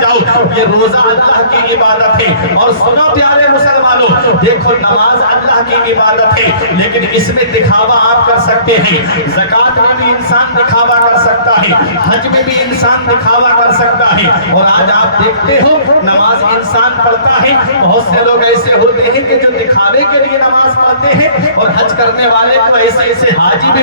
جاؤ، یہ روزہ اللہ کی عبادت ہے۔ اور سنو پیارے مسلمانوں، دیکھو نماز اللہ کی عبادت ہے، لیکن اس میں دکھاوا آپ کر سکتے ہیں۔ زکوٰۃ میں بھی انسان دکھاوا کر سکتا ہے، حج میں بھی انسان دکھاوا کر سکتا ہے۔ اور آج آپ دیکھتے ہو نماز انسان پڑھتا ہے، بہت سے لوگ ایسے ہوتے ہیں کہ جو دکھاوے کے لیے نماز پڑھتے ہیں، اور حج کرنے والے کو ایسے ایسے حاجی بھی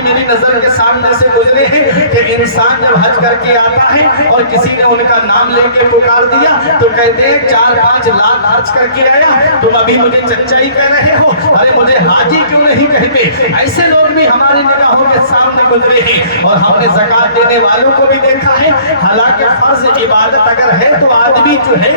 میری نظر کے سامنے سے گزرے ہیں کہ انسان جب حج کر کے آتا ہے اور کسی نے ان کا نام لے کے پکار دیا تو کہتے ہیں 4-5 لاکھ خرچ کر کے آیا، تم ابھی مجھے چچا ہی کہہ رہے ہو، ارے مجھے حاجی کیوں نہیں کہتے؟ ایسے لوگ بھی ہماری نگاہوں کے سامنے گزرے ہیں۔ اور ہم نے زکوٰۃ دینے والوں کو بھی دیکھا ہے، حالانکہ فرض عبادت اگر ہے تو آدمی جو ہے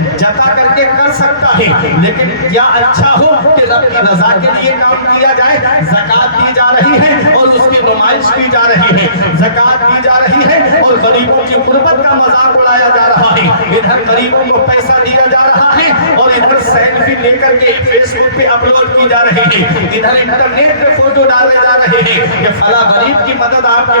جتا کر کے کر سکتا ہے، لیکن کیا اچھا ہو کہ رب کی رضا کے لیے کام کیا جائے۔ زکوٰۃ دی جا رہی ہے اور اس کی نمائش کی جا رہی ہے، زکوٰۃ دی جا رہی ہے اور غریبوں کی غربت کا مذاق اڑایا جا رہا ہے، ادھر غریبوں کو پیسہ دیا جا رہا ہے اور ادھر سیلفی لے کر کے فیس بک پہ اپلوڈ کی جا رہی ہے، ادھر انٹرنیٹ پہ فوٹو ڈالے جا رہے ہیں کہ فلاں غریب کی مدد آپ کے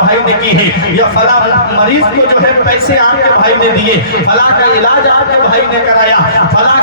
بھائی نے کی ہے، یا فلاں مریض کو جو ہے پیسے آپ کے بھائی نے دیے، فلاں کا علاج آپ کے بھائی نے کرایا، فلاں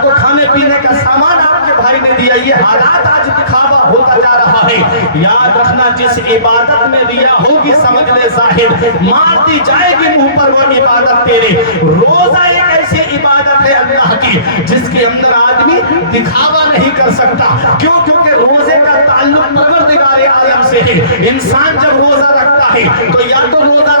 کو کھانے پینے کا سامان آپ کے بھائی نے دیا۔ یہ حالات آج دکھاوا ہوتا جا رہا ہے۔ یاد رکھنا، جس عبادت میں ریا ہوگی سمجھ لے ظاہر مار دی جائے گی منہ پر وہ عبادت تیرے۔ روزہ ایک ایسی عبادت ہے اللہ کی جس کے اندر آدمی دکھاوا نہیں کر سکتا، کیوں؟ کیونکہ روزے کا تعلق پروردگار عالم سے ہے۔ انسان جب روزہ رکھتا ہے تو یا تو روزہ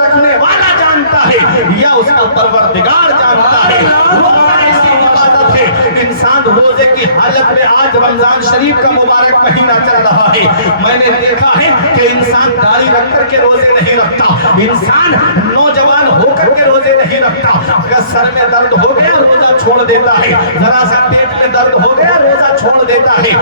رکھنے والا جانتا ہے یا اس کا پروردگار جانتا ہے۔ روزہ ایسی عبادت ہے، انسان روزے کی حالت میں، آج رمضان شریف کا مبارک مہینہ چل رہا ہے، میں نے دیکھا ہے کہ انسان داڑھی رکھ کر کے روزے نہیں رکھتا، انسان نوجوان ہو کر کے روزے نہیں رکھتا، اگر سر میں درد ہو گیا روزہ چھوڑ دیتا ہے، ذرا سا پیٹ میں درد ہو گیا روزہ چھوڑ دیتا ہے۔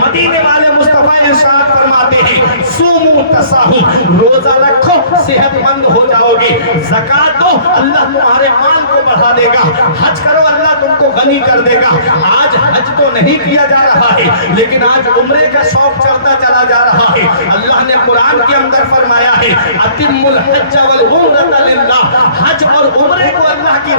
مدینے والے مصطفیٰ ارشاد فرماتے ہیں سومو تساہو، روزہ رکھو صحت مند ہو جاؤ گے، زکوٰۃ دو اللہ تمہارے مال کو بڑھا دے گا، حج کرو اللہ تم کو غنی کر دے گا۔ آج حج تو نہیں کیا جا رہا ہے، لیکن آج عمرے کا شوق چلتا چلا جا رہا ہے۔ اللہ نے قرآن کے اندر فرمایا ہے اتم الحج والعمرۃ للہ، حج اور عمرے کو اللہ کی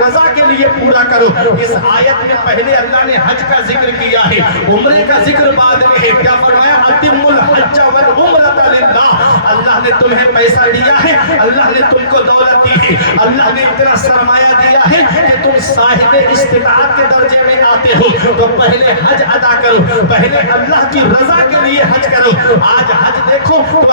رضا کے لیے پورا کرو۔ اس آیت میں پہلے اللہ نے حج کا ذکر کیا ہے، عمرے کا ذکر بعد میں ہے۔ کیا فرمایا؟ اتم الحج والعمرۃ للہ، اللہ نے تمہیں پیسہ دیا ہے، اللہ نے تم کو دولت دی ہے، اللہ نے اتنا سرمایہ دیا ہے کہ تم صاحب استطاعت کے درجے میں آتے ہو، تو پہلے حج ادا کرو، پہلے اللہ کی رضا کے لیے حج کرو۔ آج حج دیکھو تو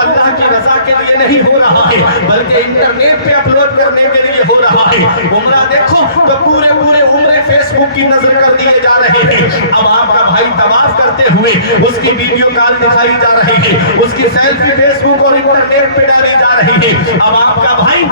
اللہ کی رضا کے لیے نہیں ہو رہا ہے، بلکہ انٹرنیٹ پہ اپلوڈ کرنے کے لیے ہو رہا ہے۔ عمرہ دیکھو تو پورے عمرے فیس بک کی نظر کر دیے جا رہے ہیں۔ اب آپ کا بھائی طواف کرتے ہوئے اس کی ویڈیو کال دکھائی جا رہی ہے، اس کی سیلفی فیس بک اور انٹرنیٹ پہ ڈالی جا رہی ہے۔ اب آپ کا بھائی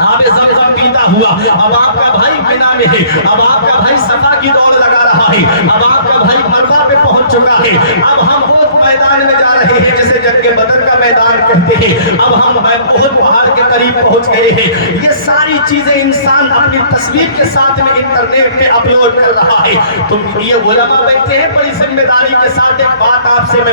آب زمزم پیتا ہوا، اب آپ کا بھائی منا میں ہے، اب آپ کا بھائی صفا کی دوڑ لگا رہا ہے، اب آپ کا بھائی مروہ پہ پہنچ چکا ہے، اب ہم احد میدان میں جا رہے ہیں جسے جنگ بدر کا میدان کہتے ہیں، اب ہم احد پہاڑ کے قریب پہنچ گئے ہیں۔ یہ ساری چیزیں انسان اپنی تصویر کے ساتھ میں انٹرنیٹ پہ اپلوڈ کر رہا ہے۔ تم یہ علماء بیٹھے ہیں، بڑی ذمہ داری کے ساتھ ایک بات آپ سے میں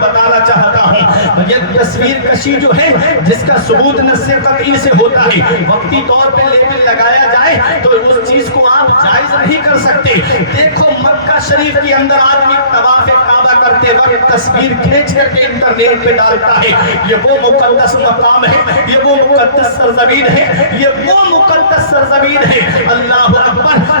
بتانا چاہتا ہوں، یہ تصویر کشی جو ہے جس کا ثبوت نص قطعی سے ہوتا ہے، وقتی طور پہ لیبل لگایا جائے تو اس چیز کو آپ جائز نہیں کر سکتے۔ دیکھو مکہ شریف کے اندر آدمی طواف کعبہ کرتے وقت تصویر کھینچ کر کے انٹرنیٹ پہ ڈالتا ہے، یہ وہ مقدس مقام ہے، یہ وہ مقدس سرزمین ہے، یہ وہ مقدس سرزمین ہے اللہ اکبر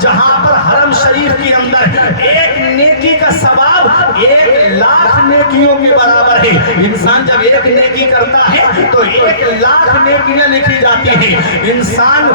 جہاں پر حرم شریف کے اندر ایک نیکی کا ثواب 1,00,000 نیکیوں کے برابر ہے۔ انسان جب ایک نیکی کرتا ہے تو 1,00,000 نیکیاں لکھی جاتی ہیں۔ انسان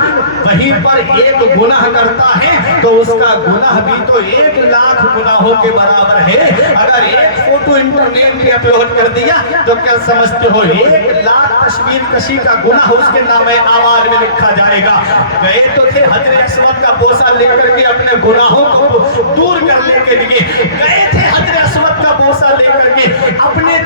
وہیں پر ایک گناہ کرتا ہے تو اس کا گناہ بھی تو 1,00,000 گناہوں کے برابر ہے۔ اگر ایک فوٹو انٹرنیٹ پہ اپلوڈ کر دیا تو کیا سمجھتے ہو 1,00,000 تصویر کشی کا گناہ اس کے نام اعمال میں لکھا جائے گا۔ گئے تو تھے حجر اسود کا بوسہ لے کر کے اپنے گناہوں کو دور کرنے کے لیے، گئے تھے حجر اسود کا بوسہ لے کر کے اپنے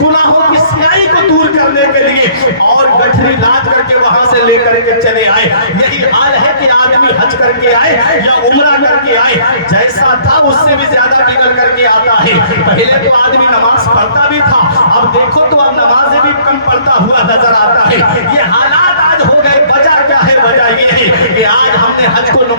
گناہوں کی سیاہی کو دور کرنے کے لیے، اور گٹھری لاد کر کے وہاں سے لے کر کے چلے آئے۔ یہی حال ہے کہ آدمی حج کر کے آئے یا عمرہ کر کے آئے، جیسا تھا اس سے بھی زیادہ بگڑ کر کے آتا ہے۔ پہلے تو آدمی نماز پڑھتا بھی تھا، اب دیکھو تو اب نمازیں بھی کم پڑھتا ہوا نظر آتا ہے۔ یہ حالات آج ہو گئے، وجہ کیا ہے؟ وجہ یہ ہے کہ آج ہم نے حج کو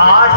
8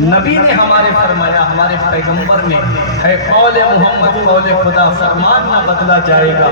نبی نے ہمارے فرمایا، ہمارے پیغمبر نے، ہے قول محمد قول خدا، فرمان نہ بدلا جائے گا،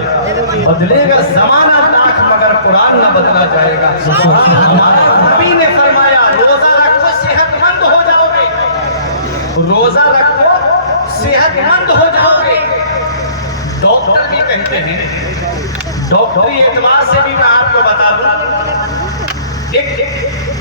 بدلے گا زمانہ لاکھ مگر قرآن نہ بدلا جائے گا۔ ہمارے نبی نے فرمایا روزہ رکھو صحت مند ہو جاؤ گے، روزہ رکھو صحت مند ہو جاؤ گے۔ ڈاکٹر بھی کہتے ہیں، ڈاکٹری اعتبار سے بھی میں آپ کو بتا دوں، ایک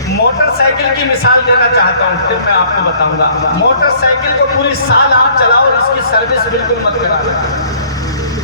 موٹر سائیکل کی مثال دینا چاہتا ہوں، پھر میں آپ کو بتاؤں گا۔ موٹر سائیکل کو پوری سال آپ چلاؤ اور اس کی سروس بالکل مت کراؤ،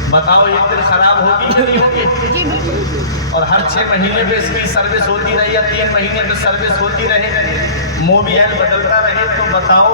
بتاؤ ایک دن خراب ہوگی یا نہیں ہوگی؟ اور ہر 6 مہینے پہ اس کی سروس ہوتی رہے یا 3 مہینے پہ سروس ہوتی رہے، موبائل بدلتا رہے، تو بتاؤ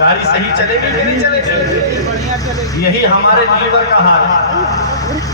گاڑی صحیح چلے گی کہ نہیں چلے گی؟ یہی ہمارے لیور کا حال ہے۔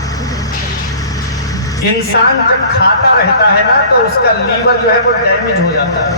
انسان جب کھاتا رہتا ہے نا تو اس کا لیور جو ہے وہ ڈیمیج ہو جاتا ہے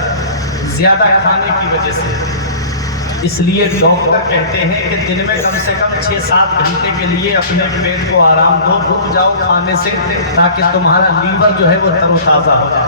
زیادہ کھانے کی وجہ سے۔ اس لیے ڈاکٹر کہتے ہیں کہ دن میں کم سے کم 6-7 گھنٹے کے لیے اپنے پیٹ کو آرام دو، رک جاؤ کھانے سے، تاکہ تمہارا لیور جو ہے وہ تر و تازہ ہو جائے۔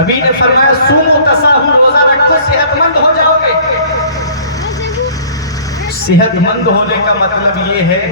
نبی نے فرمایا صوموا تصاحوا، روزہ رکھو صحت مند ہو جاؤ گے۔ صحت مند ہونے کا مطلب یہ ہے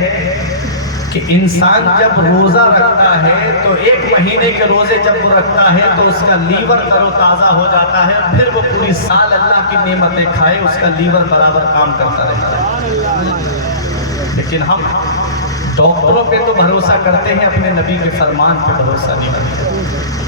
کہ انسان جب روزہ رکھتا ہے تو 1 مہینے کے روزے جب وہ رکھتا ہے تو اس کا لیور تر و تازہ ہو جاتا ہے، پھر وہ پوری سال اللہ کی نعمتیں کھائے، اس کا لیور برابر کام کرتا رہتا ہے۔ لیکن ہم ڈاکٹروں پہ تو بھروسہ کرتے ہیں، اپنے نبی کے فرمان پہ بھروسہ نہیں کرتے۔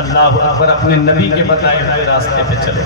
اللہ اکبر، اپنے نبی کے بتائے ہوئے راستے پہ چلو،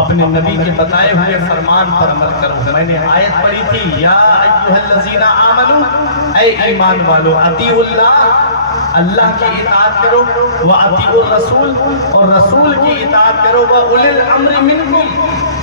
اپنے نبی کے بتائے ہوئے فرمان پر عمل کرو۔ میں نے آیت پڑھی تھی، یا ایھا الذین آمنوا، اے ایمان والو، اطیعوا اللہ، اللہ کی اطاعت کرو، واطیعوا الرسول، اور رسول کی اطاعت کرو، واولی الامر منکم،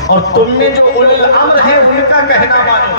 اور تم میں جو اولی الامر ہے ان کا کہنا مانو۔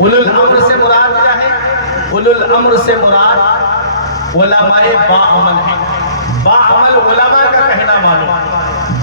اولی الامر سے مراد کیا ہے؟ اولی الامر سے مراد علماء باعمل ہیں۔ باعمل علماء کا کہنا مانو،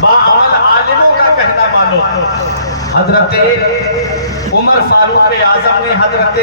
باعمل عالموں کا کہنا مانو۔ حضرت عمر فاروق اعظم نے حضرت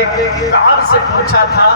کعب سے پوچھا تھا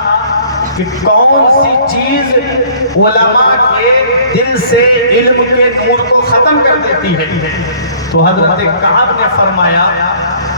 کہ کون سی چیز علماء کے دل سے علم کے نور کو ختم کر دیتی ہے؟ تو حضرت کعب نے فرمایا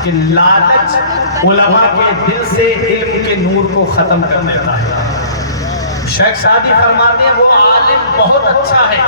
کہ لالچ علماء کے دل سے علم کے نور کو ختم کر دیتا ہے۔ شیخ سعدی فرماتے ہیں وہ عالم بہت اچھا ہے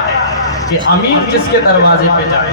کہ امیر جس کے دروازے پہ جائے،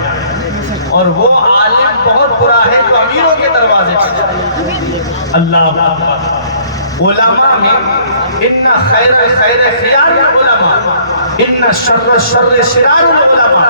اور وہ عالم بہت برا ہے تو امیروں کے دروازے پہ جائے۔ اللہ اکبر۔ علماء میں ان خیر خیر خیار العلماء، ان شر شر شرار العلماء،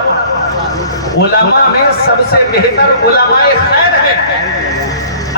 علماء میں سب سے بہتر علماء خیر ہے۔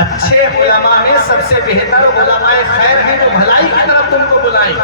اچھے علماء میں سب سے بہتر علماء خیر ہیں جو بھلائی کی طرف تم کو بلائیں،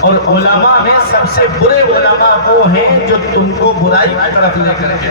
اور علماء میں سب سے برے علماء وہ ہیں جو تم کو برائی کی طرف لے کر کے۔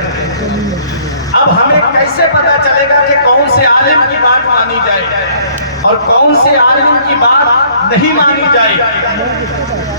اب ہمیں کیسے پتا چلے گا کہ کون سے عالم کی بات مانی جائے اور کون سے عالم کی بات نہیں مانی جائے؟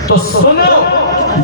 تو سنو،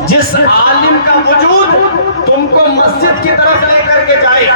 جس عالم کا وجود تم کو مسجد کی طرف لے کر کے جائے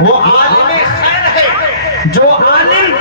وہ عالم خیر ہے۔ جو عالم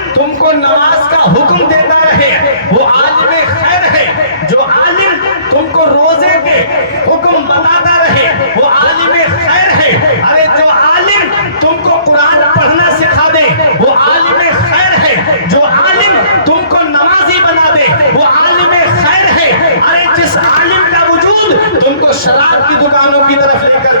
تم کو نماز کا حکم دیتا رہے وہ عالم خیر ہے۔ جو عالم تم کو روزے کے حکم بتاتا رہے وہ عالم خیر ہے۔ ارے جو عالم تم کو قرآن پڑھنا سکھا دے وہ عالم خیر ہے۔ جو عالم تم کو نمازی بنا دے وہ عالم خیر ہے۔ ارے جس عالم کا وجود تم کو شراب کی دکانوں کی طرف لے کر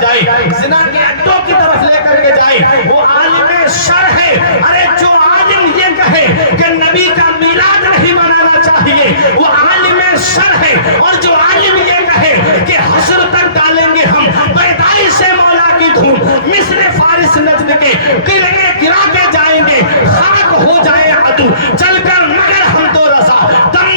جائے، زنا کے اڈوں کی طرف لے کر کے جائے وہ عالم شر ہے۔ ارے جو عالم یہ کہے کہ نبی کا میلاد نہیں منانا چاہیے وہ عالم شر ہے، اور جو عالم یہ کہے کہ حشر تک ڈالیں گے ہم بیداری سے مولا کی دھوم، مصر فارس نجد کے قلعے گرا کے جائیں گے، خاک ہو جائے عدو چل کر مگر ہم تو رضا، دم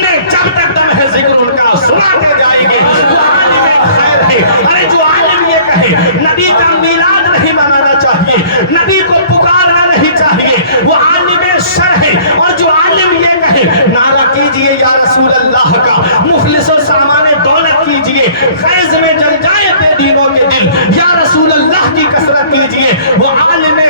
میں جب تک دم ہے ذکر ان کا سنا کے جائیں گے، وہ عالم خیر ہے۔ ارے جو عالم یہ کہے نبی کا میلاد نہیں منانا چاہیے، نبی کو پکارنا نہیں چاہیے وہ عالم شر ہے، اور جو عالم یہ کہے نعرہ کیجئے یا رسول اللہ کا، مفلس و سامان دولت کیجئے، خیز میں جل جائے بے دینوں کے دل، یا رسول اللہ کی کثرت کیجئے وہ عالم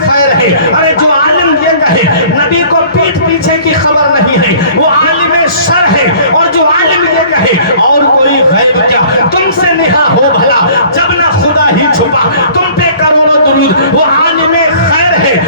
خیر ہے۔ ارے جو عالم یہ کہے نبی کو پیٹھ پیچھے کی خبر نہیں ہے وہ عالم شر ہے، اور جو عالم یہ کہے اور کوئی غیب کیا تم سے نہا ہو بھلا جب نہ خدا ہی چھپا تم پہ کروڑوں درود وہ عالم خیر ہے۔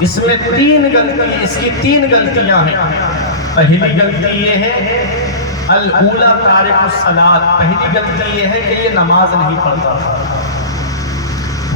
اس میں اس کی تین غلطیاں ہیں۔ پہلی غلطی یہ ہے الاولی تارک الصلاۃ، پہلی غلطی یہ ہے کہ یہ نماز نہیں پڑھتا تھا۔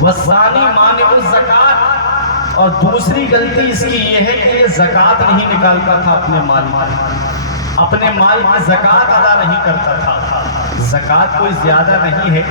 والثانی مانع الزکوٰۃ، اور دوسری غلطی اس کی یہ ہے کہ یہ زکوٰۃ نہیں نکالتا تھا اپنے مال کی زکوٰۃ ادا نہیں کرتا تھا۔ زکوٰۃ کوئی زیادہ نہیں ہے،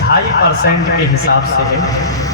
2.5% کے حساب سے ہے،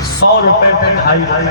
100 روپے پہ 2.5،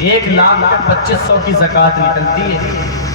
1,00,000 پہ 2500 کی زکوٰۃ نکلتی ہے۔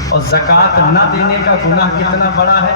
اور زکوٰۃ نہ دینے کا گناہ کتنا بڑا ہے۔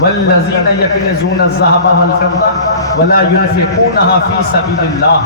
والذین یکنزون الذھب والفضة ولا ينفقونها فی سبیل اللہ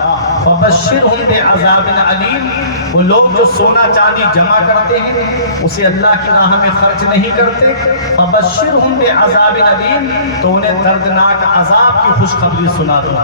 فبشرہم بعذاب علیم، وہ لوگ جو سونا چاندی جمع کرتے ہیں اسے اللہ کی راہ میں خرچ نہیں کرتے، فبشرہم بعذاب علیم، تو انہیں دردناک عذاب کی خوشخبری سنا دو۔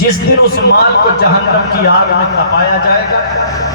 جس دن اس مال کو جہنم کی آگ میں تپایا جائے گا،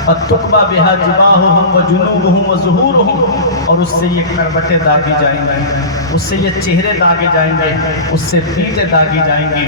فَتُقْبَى بِهَا جِبَاهُهُمْ وَجُنُوبُهُمْ وَظُهُورُهُمْ، اور اس سے یہ کروٹیں داغی جائیں گی، اس سے یہ چہرے داغے جائیں گے، اس سے پیٹیں داغی جائیں گی۔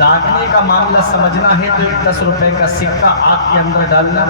داغنے کا معاملہ سمجھنا ہے تو 10 روپے کا سکہ آگ کے اندر ڈالنا،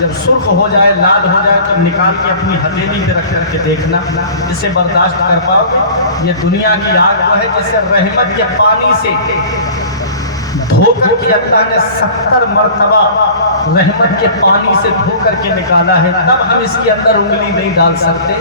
جب سرخ ہو جائے، لال ہو جائے، تو نکال کے اپنی ہتھیلی پہ رکھ کر کے دیکھنا، اسے برداشت کر پاؤ گے؟ یہ دنیا کی آگ وہ ہے جسے رحمت کے پانی سے دھو کر کے اللہ نے 70 مرتبہ رحمت کے پانی سے دھو کر کے نکالا ہے، تب ہم اس کے اندر انگلی نہیں ڈال سکتے۔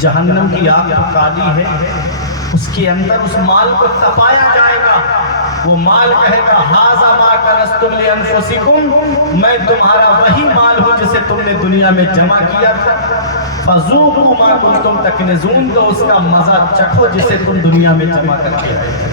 جہنم کی آگ تو کالی ہے، اس کے اندر اس مال کو تپایا جائے گا، وہ مال کہے گا ھذا ما کنزتم لانفسکم، میں تمہارا وہی مال ہوں جسے تم نے دنیا میں جمع کیا تھا، فذوقوا ما کنتم تکنزون، تو اس کا مزہ چکھو جسے تم دنیا میں جمع کر کے آئے تھے۔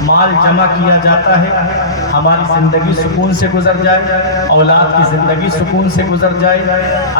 مال جمع کیا جاتا ہے، ہماری زندگی سکون سے گزر جائے، اولاد کی زندگی سکون سے گزر جائے۔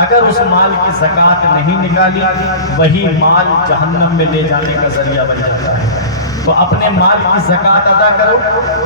اگر اس مال کی زکوٰۃ نہیں نکالی، وہی مال جہنم میں لے جانے کا ذریعہ بن جاتا ہے۔ تو اپنے مال کی زکوٰۃ ادا کرو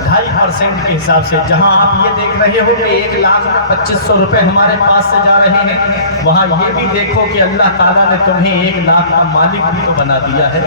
2.5% کے حساب سے۔ جہاں آپ یہ دیکھ رہے ہو کہ 1,25,000 روپے ہمارے پاس سے جا رہے ہیں، وہاں یہ بھی دیکھو کہ اللہ تعالیٰ نے تمہیں 1,00,000 کا مالک بھی تو بنا دیا ہے۔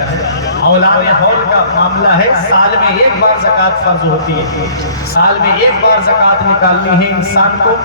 اولاد حول کا معاملہ ہے، سال میں ایک بار زکوٰۃ فرض ہوتی ہے، سال میں ایک بار زکوٰۃ نکالنی ہے انسان کو۔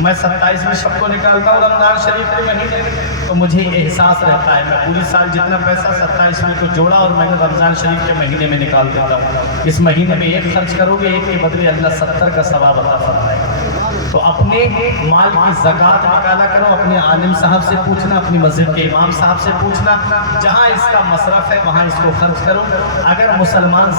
میں 27ویں شب کو نکالتا ہوں رمضان شریف کے مہینے، تو مجھے احساس رہتا ہے میں پوری سال جتنا پیسہ 27ویں کو جوڑا اور میں نے رمضان شریف کے مہینے میں نکال دیتا ہوں۔ اس مہینے میں ایک خرچ کرو گے، ایک کے بدلے اللہ 70 کا ثواب عطا فرمائے گا۔ تو اپنے مال کی زکوٰۃ نکالا کرو، اپنے عالم صاحب سے پوچھنا، اپنی مسجد کے امام صاحب سے پوچھنا، جہاں اس کا مصرف ہے وہاں اس کو خرچ کرو۔ اگر مسلمان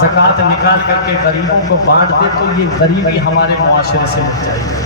زکوٰۃ نکال کر کے غریبوں کو بانٹ دے تو یہ غریبی ہمارے معاشرے سے مٹ جائے گی،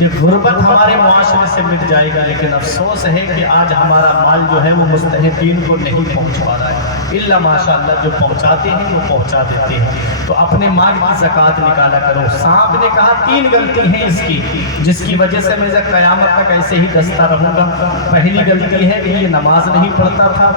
یہ غربت ہمارے معاشرے سے مٹ جائے گا۔ لیکن افسوس ہے کہ آج ہمارا مال جو ہے وہ مستحقین کو نہیں پہنچ پا رہا ہے، الا ماشاءاللہ جو پہنچاتے ہیں وہ پہنچا دیتے ہیں۔ تو اپنے مال کی زکوٰۃ نکالا کرو۔ صاحب نے کہا 3 غلطی ہیں اس کی، جس کی وجہ سے میں قیامت تک ایسے ہی دستا رہوں گا۔ پہلی غلطی ہے کہ یہ نماز نہیں پڑھتا تھا،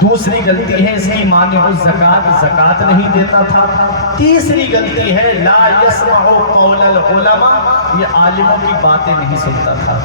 دوسری غلطی ہے اس کی مانع الزکوٰۃ، زکوٰۃ نہیں دیتا تھا، تیسری غلطی ہے لا یسمع قول العلماء، یہ عالموں کی باتیں نہیں سنتا تھا،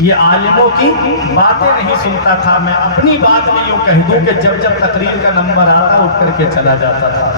یہ عالموں کی باتیں نہیں سنتا تھا۔ میں اپنی بات میں یوں کہہ دوں کہ جب جب تقریر کا نمبر آتا اٹھ کر کے چلا جاتا تھا،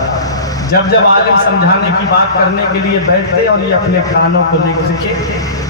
جب جب عالم سمجھانے کی بات کرنے کے لیے بیٹھتے اور یہ اپنے کانوں کو لے کر کے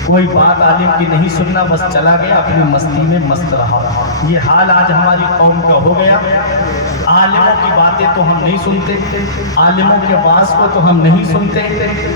کوئی بات عالم کی نہیں سننا، بس چلا گیا اپنی مستی میں مست رہا۔ یہ حال آج ہماری قوم کا ہو گیا۔ عالموں کی باتیں تو ہم نہیں سنتے، عالموں کے واعظ کو تو ہم نہیں سنتے،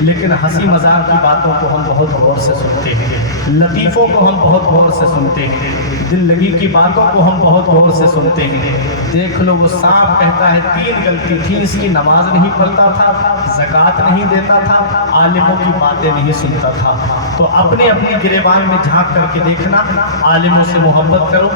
لیکن ہنسی مذاق کی باتوں کو ہم بہت غور سے سنتے ہیں، لطیفوں کو ہم بہت غور سے سنتے ہیں، دل لگی کی باتوں کو ہم بہت غور سے سنتے ہیں۔ دیکھ لو وہ صاحب کہتا ہے 3 غلطی تھی اس کی، نماز نہیں پڑھتا تھا، زکوٰۃ نہیں دیتا تھا، عالموں کی باتیں نہیں سنتا تھا۔ تو اپنے گریبان میں جھانک کر کے دیکھنا، عالموں سے محبت کرو،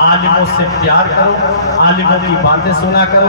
عالموں سے پیار کرو، عالموں کی باتیں سنا کرو،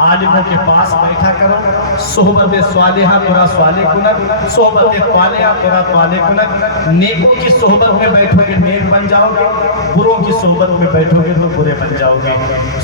عالموں کے پاس بیٹھا کرو۔ صحبت صالحہ ترا صالح کند، صحبت طالحہ ترا طالح کند۔ نیکوں کی صحبت میں بیٹھو گے نیک بن جاؤ گے، بروں کی صحبت میں بیٹھو گے تو برے بن جاؤ گے۔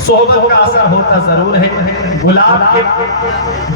صحبت کا اثر ہوتا ضرور ہے۔ گلاب کے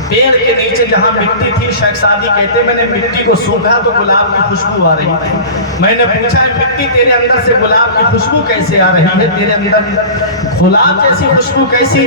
پیڑ کے نیچے جہاں مٹی تھی، شیخ سعدی کہتے میں نے مٹی کو سونگا تو گلاب کی خوشبو آ رہی تھی۔ میں نے پوچھا مٹی تیرے اندر سے گلاب کی خوشبو کیسے آ رہی ہے، تیرے اندر گلاب جیسی خوشبو کیسی؟